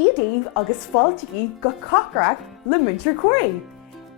Díadíomh agus fáiltíí go Cócaireacht le Corey.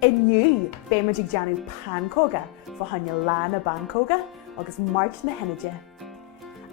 Inniu bé muid deanú pancóga fa hanne lána pancóga agus mart na henneide.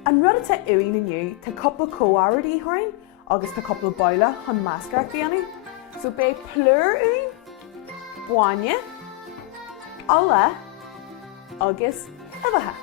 An rud atá uí inniu tá coppla cóáirí thorainn agus tá coppla boile chun máscaach déanú. So bé plúr uí, buaine, alla agus ibatha.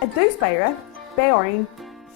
A dús beire, bé orainn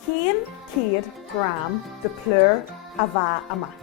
100 gram de plúr a bha amach.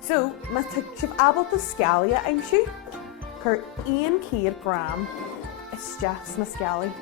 So, mas tu sib abal do scalia aimsiú, chur 100 gram isteach na scalia.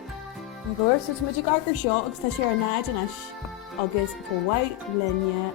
An gúir, so muidir gargur seo agus tá sé ar náid inis agus bhhaid linne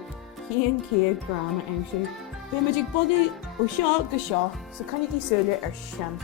100 gram aimsiú. Bé muidir bodaí ó seo go seo, so chunig í súile ar sin.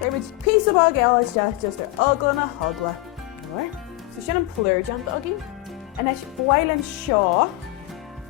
Bé muidir pís of Gaeilge isteach just ar ogla na hogla. So sin an plúr deanta againn. Inis bhaileann seo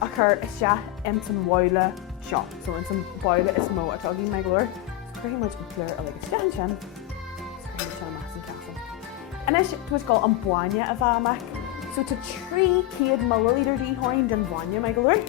a chur isteach in san bhaile seo. So in san bhaile is mó atá againn me glóir. So chuirtí muid an plúr a le isteach an sin. So chuirtí sin amach an casam. Inis tuaid gáil an buaine a bha amach. So tá 300 milliliter dí thorainn den buaine me glóir.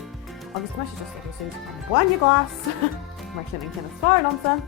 Agus tá sé just le sús an buaine glas. Mar sin an cinna sfar domsa.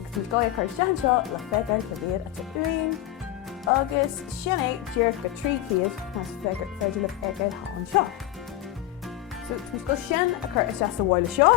Agus tuaid gáil a chur isteach an seo le feicir le béad atá uainn. Agus sin é dearg go 300 mas féidir le feicir hálan seo. So tuaid gáil sin a chur isteach sa bhaile seo.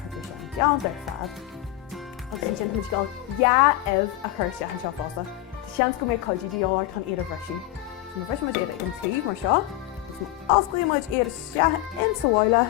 Chuir sin deant ar fad. Agus sin tuaid gáil a chur isteach an seo fásta. Seans go méid coidí díolar tan iad a bhreisiú. So má bhreisiú muid iad an tíomh mar seo. Gus má osclaí muid iad isteach in sa bhaile.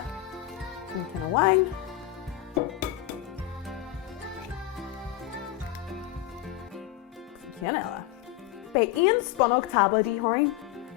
An cinna bhain. Cén eile. Bé aon spanóg tabla dí thorainn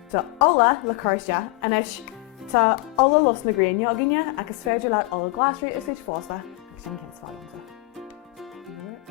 tá olla le chuirte inis tá olla los na gréine aginne agus féidir leat olla glasrí is éid fásta agus sin cin sfáilmsa.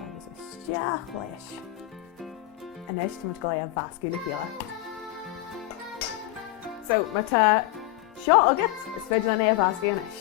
Agus isteach leis. Inis tá muid go le bhascú le chéile. So má tá seo agat is féidir le é a bhascú inis.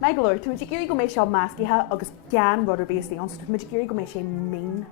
Me glóir, tú muid géirí go méid seo máscaithe agus cean rud ar bíos daon, so tú muid géirí go méid sé mén.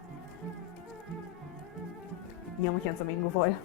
Níl mo cean sa mén go fáil.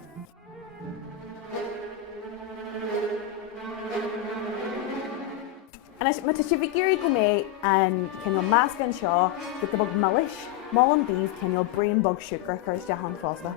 Anis, má tá si bhí géirí go méid an cinneal máscan seo go do bug millish, má an bíomh cinneal brain bug sugar chur isteach an fásta.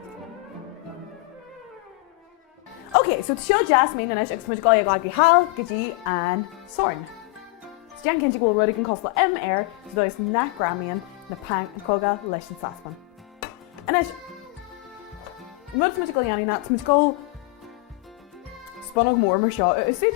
Ok, so seo jasmine anis agus muid gáil a hal go dtí an sorn. Dean cinnte go rud an cosla air so dóis na gramíonn na pancóga leis an saspan. Inis mud muid go dhéanana na muid go spanóg mór mar seo úsáid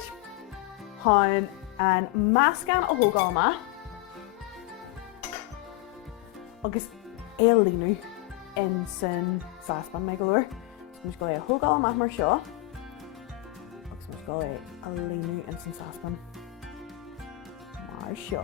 tháin an máscan ó thógáilma agus éalíonú in san saspan me go leir. Muid go le thógáilma mar seo agus muid go le alíonú in san saspan. Sure.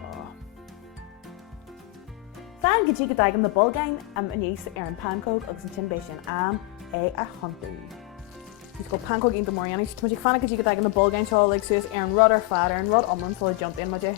Fan go dtí go dtagam na bolgain am aníos ar an pancóg agus an tin béis an é a chuntú. Tus go pancóg on do mór anis, muidir fanna go dtí go dtagam na bolgain seo le suas ar an rud ar fad ar an rud omlan fáil jump in muide.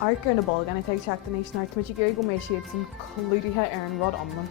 Arcar na bolgain I teag teach the nation art muidir géir go méid siad san clúdaithe ar an rud omlan.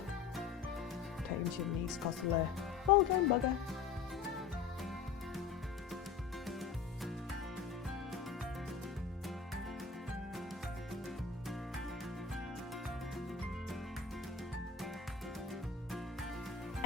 Teagann siad níos cos le bolgain bugga.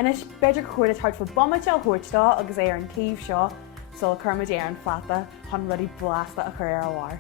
Inis beidir chuirde tart fa bommate a thuirtá agus é ar an cíomh seo so chumid ar an fata chun rudí blasta a chur ar bhhair.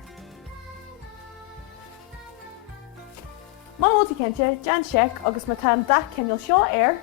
Má bhiltí cinnte, dean seic agus má tá da cinneal seo ar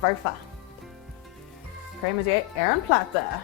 bharfa. Chréimid é ar an plata.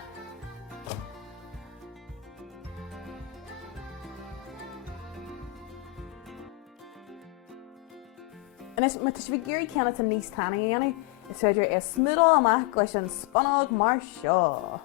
Inis má tá si bhí géirí ceanna tá níos tanna dhéanana. Is féidir is smúdal amach leis an spanóg mar seo.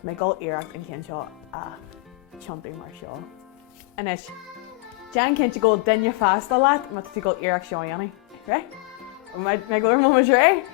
Tá mé gáil iarracht an cin seo a tiontaí mar seo. Inis, dean cinnte go duine fásta leat má tú go iarracht seo dhéanana. Ré? Me glóir mo ré?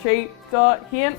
3, 2, 1.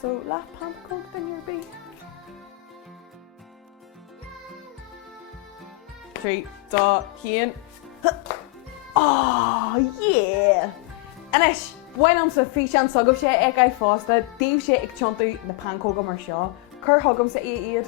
So last pancake then your be. 3, 2, 1. Oh, yeah! Inis, buin am sa fi an sogam sé ag ai fásta, díobh sé ag tiontu na pancóga mar seo, cur thugam sa iad,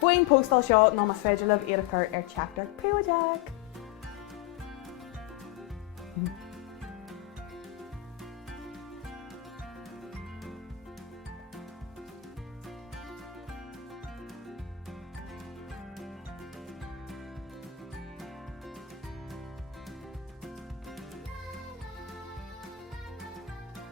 buin postal seo ná mas féidir leh iad a chur ar teachtar Jack.